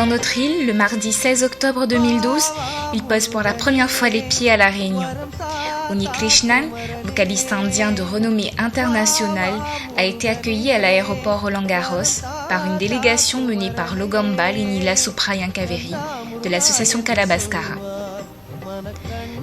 Dans notre île, le mardi 16 octobre 2012, il pose pour la première fois les pieds à La Réunion. Unikrishnan, vocaliste indien de renommée internationale, a été accueilli à l'aéroport Roland-Garros par une délégation menée par Logamba Linila Suprayankaveri de l'association Kalabaskara.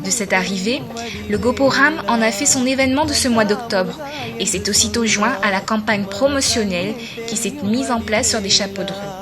De cette arrivée, le Gopuram en a fait son événement de ce mois d'octobre et s'est aussitôt joint à la campagne promotionnelle qui s'est mise en place sur des chapeaux de roue.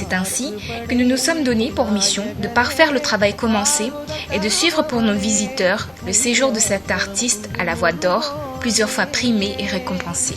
C'est ainsi que nous nous sommes donnés pour mission de parfaire le travail commencé et de suivre pour nos visiteurs le séjour de cet artiste à la voix d'or, plusieurs fois primé et récompensé.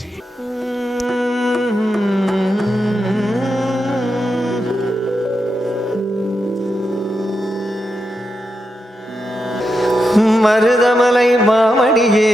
Marudhamalai மாமணியே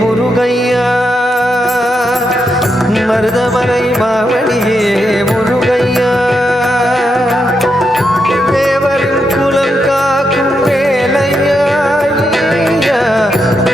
முருகையா மருதமலை மாமணியே முருகையா தேவரின் குலம் காக்கும் வேலையா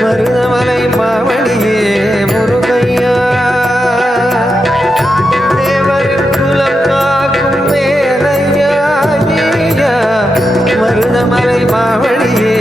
மருதமலை மாமணியே முருகையா தேவரின் குலம் காக்கும் வேலையா மருதமலை மாமணியே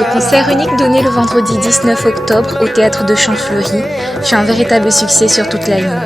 Le concert unique donné le vendredi 19 octobre au théâtre de Champfleury fut un véritable succès sur toute la ligne.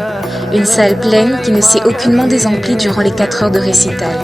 Une salle pleine qui ne s'est aucunement désemplie durant les 4 heures de récital.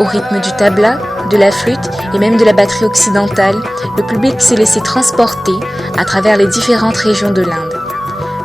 Au rythme du tabla, de la flûte et même de la batterie occidentale, le public s'est laissé transporter à travers les différentes régions de l'Inde.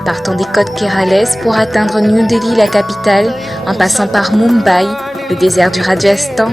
Partant des côtes kéralaises pour atteindre New Delhi, la capitale, en passant par Mumbai, le désert du Rajasthan,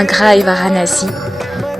Agra et Varanasi,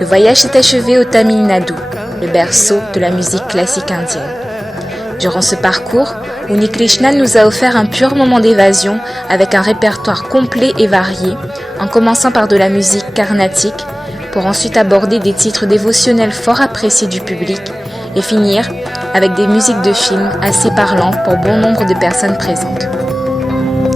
le voyage s'est achevé au Tamil Nadu, le berceau de la musique classique indienne. Durant ce parcours, Unikrishnan nous a offert un pur moment d'évasion avec un répertoire complet et varié, en commençant par de la musique carnatique, pour ensuite aborder des titres dévotionnels fort appréciés du public et finir avec des musiques de films assez parlants pour bon nombre de personnes présentes.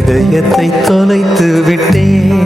இதயத்தை தொலைத்து விட்டேன்.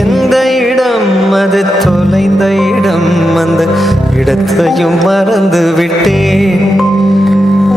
எந்த இடம் அது தொலைந்த இடம், அந்த இடத்தையும் மறந்து விட்டேன்.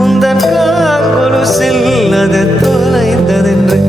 உந்தன் கால் கொலுசில் அது தொலைந்ததென்று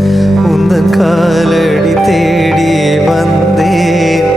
உந்தன் காலடி தேடி வந்தேன்.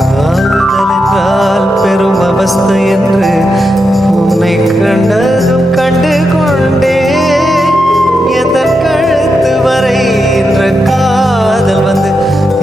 காதல் என்றால் பெரும் அவஸ்தை என்று உன்னை கண்டதும் கண்டு கொண்டேன். எதன் கழுத்து வரை என்ற காதல் வந்து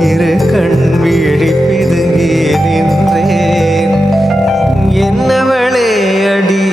இரு கண் விழி பிதுங்கி நின்றேன். என்னவளே அடி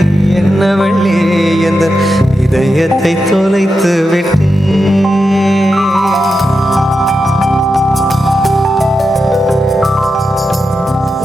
என்னவளே எந்த இதயத்தை தொலைத்து விட்டேன்.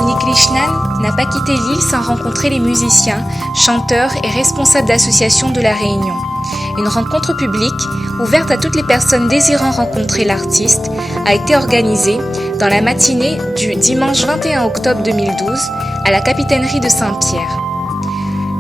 Unikrishnan n'a pas quitté l'île sans rencontrer les musiciens, chanteurs et responsables d'associations de la Réunion. Une rencontre publique, ouverte à toutes les personnes désirant rencontrer l'artiste, a été organisée dans la matinée du dimanche 21 octobre 2012 à la capitainerie de Saint-Pierre.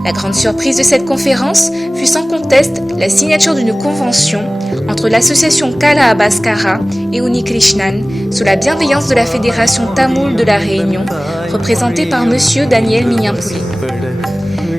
La grande surprise de cette conférence fut sans conteste la signature d'une convention entre l'association Kala Bhaskara et Unikrishnan sous la bienveillance de la Fédération Tamoule de la Réunion, représentée par M. Daniel Minyampuli.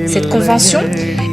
Cette convention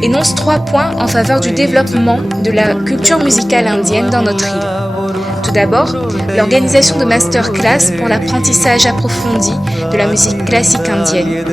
énonce 3 points en faveur du développement de la culture musicale indienne dans notre île. Tout d'abord, l'organisation de masterclass pour l'apprentissage approfondi de la musique classique indienne.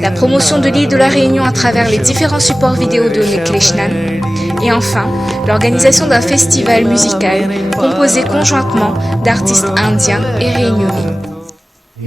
La promotion de l'île de la Réunion à travers les différents supports vidéo de Unikrishnan. Et enfin, l'organisation d'un festival musical composé conjointement d'artistes indiens et réunionnais.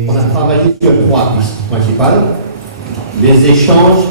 On a travaillé sur 3 pistes principales. Les échanges,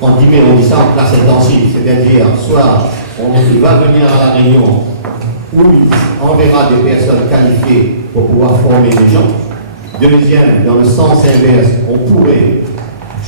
on dit ça en classe intensive, c'est-à-dire soit il va venir à la Réunion où il enverra des personnes qualifiées pour pouvoir former des gens. Deuxième, dans le sens inverse, on pourrait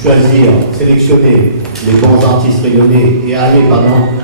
choisir, sélectionner les bons artistes réunionnais et aller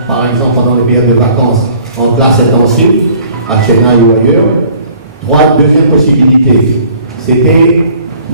par exemple pendant les périodes de vacances en classe intensive à Chennai ou ailleurs. Deuxième possibilité, c'était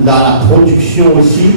la production aussi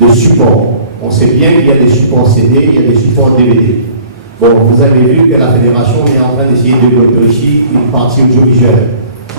de supports. On sait bien qu'il y a des supports CD, il y a des supports DVD. Bon, vous avez vu que la fédération est en train d'essayer de développer aussi une partie audiovisuelle.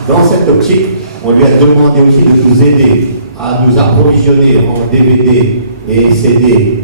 Dans cette optique, on lui a demandé aussi de nous aider à nous approvisionner en DVD et CD,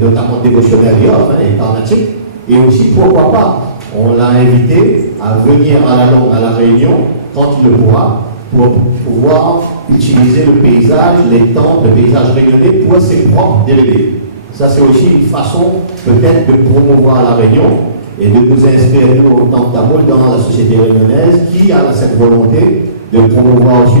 notamment dévotionnels et incarnatiques. Et aussi, pourquoi pas, on l'a invité à venir à la Réunion, quand il le pourra, pour pouvoir utiliser le paysage, les temples, le paysage réunionnais pour ses propres DVD. Ça, c'est aussi une façon peut-être de promouvoir la Réunion et de nous inscrire, nous, en tant que Tamoul, dans la société réunionnaise qui a cette volonté de promouvoir aussi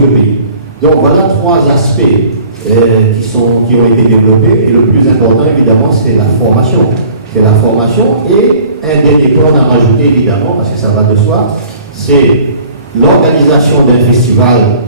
le pays. Donc voilà 3 aspects qui ont été développés. Et le plus important, évidemment, c'est la formation. C'est la formation. Et un dernier point, on a rajouté, évidemment, parce que ça va de soi, c'est l'organisation d'un festival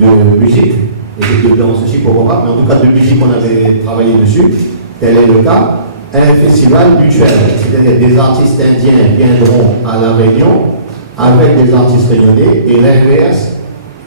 de musique, et de danse aussi, pourquoi pas, mais en tout cas de musique, on avait travaillé dessus. Tel est le cas, un festival mutuel, c'est-à-dire des artistes indiens viendront à la Réunion avec des artistes réunionnais et l'inverse,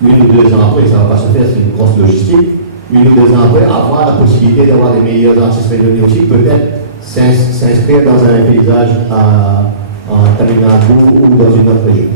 1 ou 2 ans après, ça ne va pas se faire, c'est une grosse logistique, 1 ou 2 ans après, avoir la possibilité d'avoir les meilleurs artistes réunionnais aussi, peut-être s'inscrire dans un paysage en Tamil Nadu ou dans une autre région.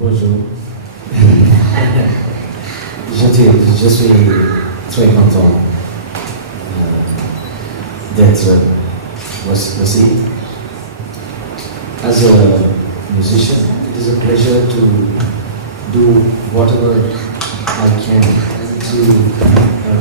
Bonjour. Je suis très content d'être ici. As a musician, it is a pleasure to do whatever I can and to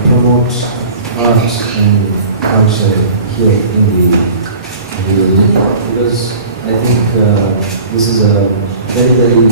promote art and culture here in the region, because I think this is a very, very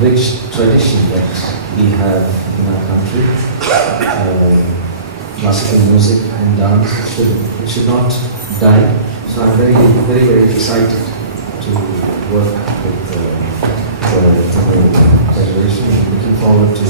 rich tradition that we have in our country. Classical music and dance, it should not die. So I'm very, very, very excited to work with the Tamil Federation. I'm looking forward to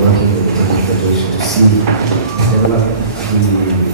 working with the Tamil Federation to see develop the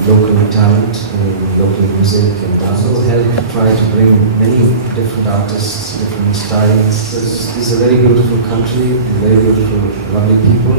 local talent in local music and also help try to bring many different artists, different styles. This is a very beautiful country, very beautiful, lovely people.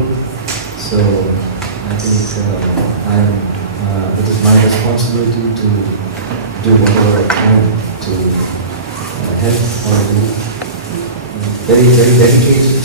So I think it is my responsibility to do whatever I can to help all of you. Very, very dedicated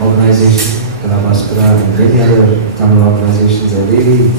organization, Kala Bhaskara and many other Tamil organizations are really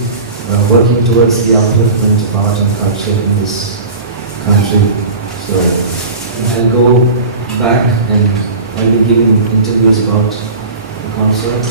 working towards the upliftment of art and culture in this country. So I'll go back and I'll be giving interviews about the concert.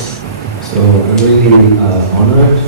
So I'm really honored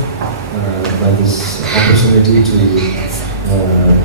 by this opportunity to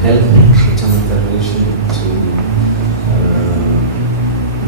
help the Tamil Federation to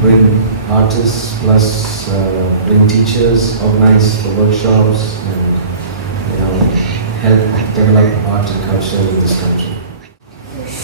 bring artists plus bring teachers, organize the workshops, and help develop art and culture in this country.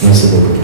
Merci beaucoup.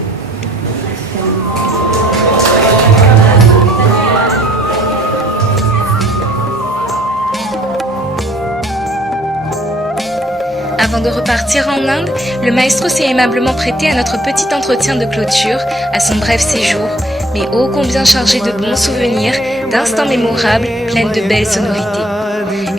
Avant de repartir en Inde, le maestro s'est aimablement prêté à notre petit entretien de clôture, à son bref séjour, mais ô combien chargé de bons souvenirs, d'instants mémorables, pleins de belles sonorités.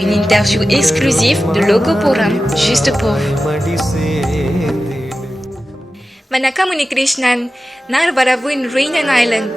une interview exclusive de Logo Puram, juste pour vous. மடி சேர்ந்திடு Manaka Krishnan, Narvaravu in Reunion Island.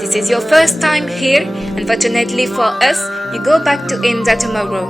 This is your first time here, and fortunately for us, you go back to India tomorrow.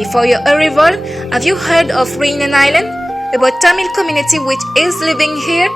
Before your arrival, have you heard of Reunion Island? About Tamil community which is living here?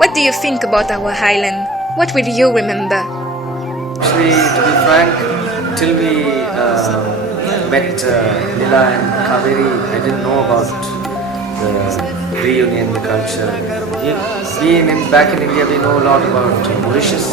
What do you think about our island? What will you remember? Actually, to be frank, till we met Nila and Kaveri, I didn't know about the reunion, the culture. Back in India, we know a lot about Mauritius,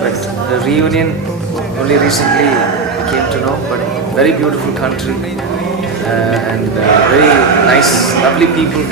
but the reunion only recently we came to know. But very beautiful country and very nice, lovely people.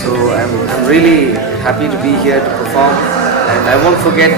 So I'm really happy to be here to perform, and I won't forget.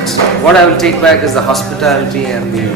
What I will take back is the hospitality and the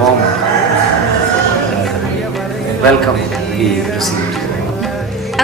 warm welcome we received.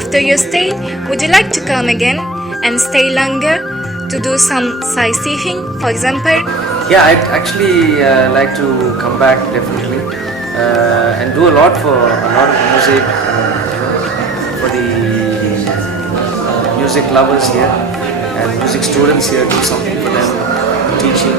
After your stay, would you like to come again and stay longer to do some sightseeing, for example? Yeah, I'd actually like to come back definitely and do a lot for a lot of music for the music lovers here and music students here. Do something for them, teaching,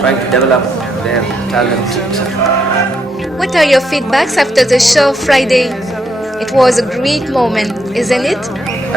trying to develop their talent, etc. What are your feedbacks after the show Friday? It was a great moment, isn't it?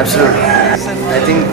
Absolutely. I think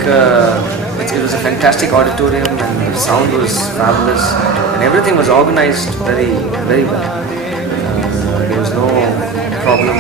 it was a fantastic auditorium and the sound was fabulous and everything was organized very, very well. There was no problem.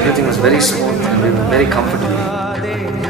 Everything was very smooth and we were very comfortable.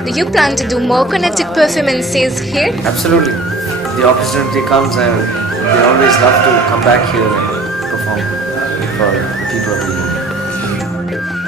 Do you plan to do more connected performances here? Absolutely. The opportunity comes and they always love to come back here and perform for the people of the evening.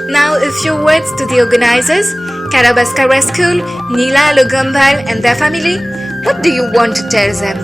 Now a few words to the organizers, Karabaskara School, Nila Logambal and their family. What do you want to tell them?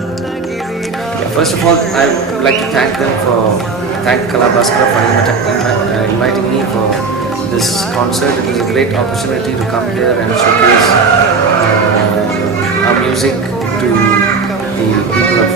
First of all, I would like to thank Kalabaskara for inviting me for this concert. It was a great opportunity to come here and showcase our music to the people of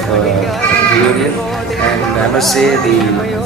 Reunion. And I must say the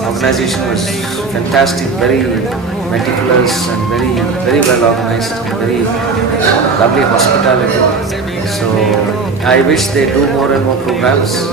organization was fantastic, very meticulous and very, very well organized, and very lovely hospitality. So I wish they do more and more programs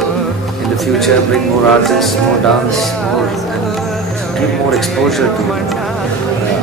in the future, bring more artists, more dance, more, and give more exposure to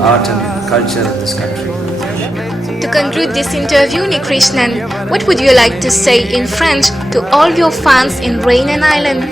art and culture in this country. To conclude this interview, Krishnan, what would you like to say in French to all your fans in Reunion Island?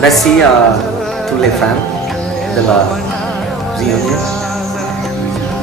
Merci à tous les fans de la Réunion.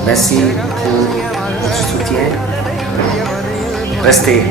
Merci pour votre soutien. Restez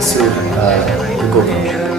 sur le GoPro.